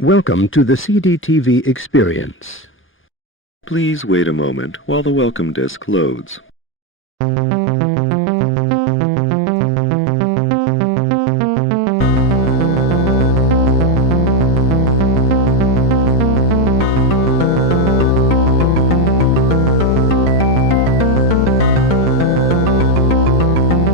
Welcome to the CDTV experience. Please wait a moment while the welcome disc loads.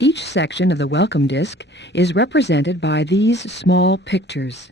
Each section of the welcome disc is represented by these small pictures.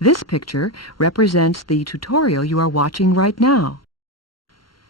This picture represents the tutorial you are watching right now.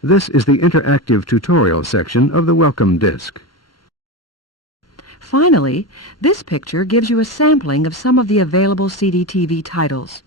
This is the interactive tutorial section of the welcome disc. Finally, this picture gives you a sampling of some of the available CDTV titles.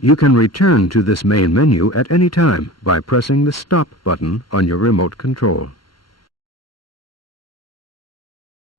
You can return to this main menu at any time by pressing the Stop button on your remote control.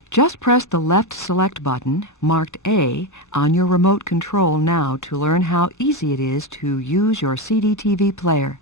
Just press the left select button, marked A, on your remote control now to learn how easy it is to use your CDTV player.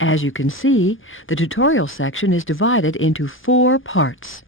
As you can see, the tutorial section is divided into 4 parts.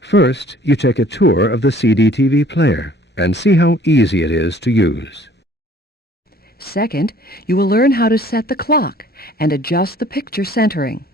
First, you take a tour of the CDTV player and see how easy it is to use. Second, you will learn how to set the clock and adjust the picture centering.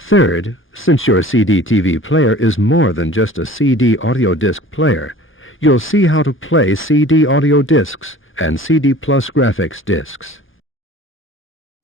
Third, since your CDTV player is more than just a CD audio disc player, you'll see how to play CD audio discs and CD Plus graphics discs.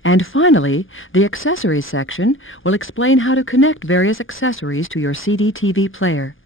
And finally, the accessories section will explain how to connect various accessories to your CDTV player.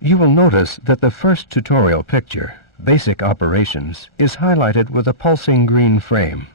You will notice that the first tutorial picture, Basic Operations, is highlighted with a pulsing green frame.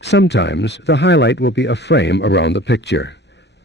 Sometimes the highlight will be a frame around the picture,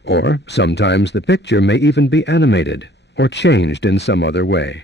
or sometimes the picture may even be animated or changed in some other way.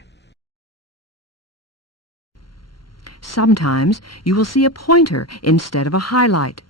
Sometimes you will see a pointer instead of a highlight.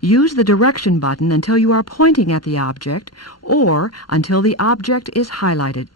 Use the direction button until you are pointing at the object or until the object is highlighted.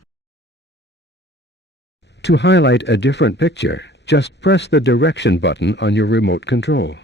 To highlight a different picture, just press the direction button on your remote control.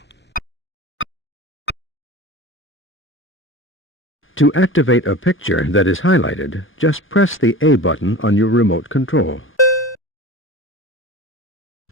To activate a picture that is highlighted, just press the A button on your remote control.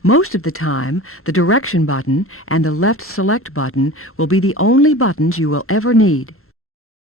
Most of the time, the direction button and the left select button will be the only buttons you will ever need.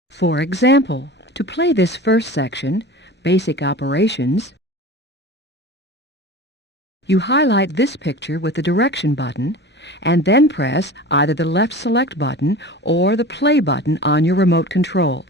For example, to play this first section, Basic Operations, you highlight this picture with the direction button and then press either the left select button or the play button on your remote control.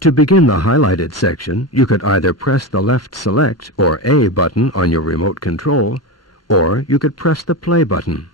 To begin the highlighted section, you could either press the left select or A button on your remote control, or you could press the play button.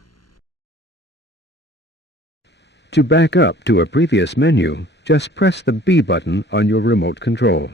To back up to a previous menu, just press the B button on your remote control.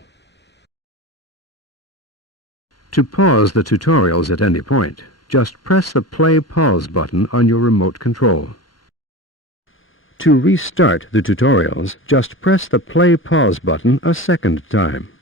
To pause the tutorials at any point, just press the play pause button on your remote control. To restart the tutorials, just press the play pause button a second time.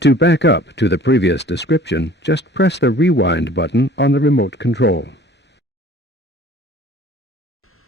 To back up to the previous description, just press the rewind button on the remote control.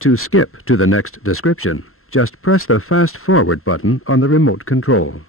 To skip to the next description, just press the fast forward button on the remote control.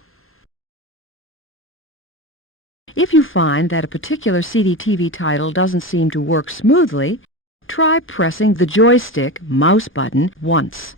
If you find that a particular CDTV title doesn't seem to work smoothly, try pressing the joystick mouse button once.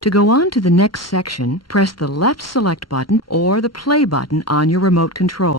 To go on to the next section, press the left select button or the play button on your remote control.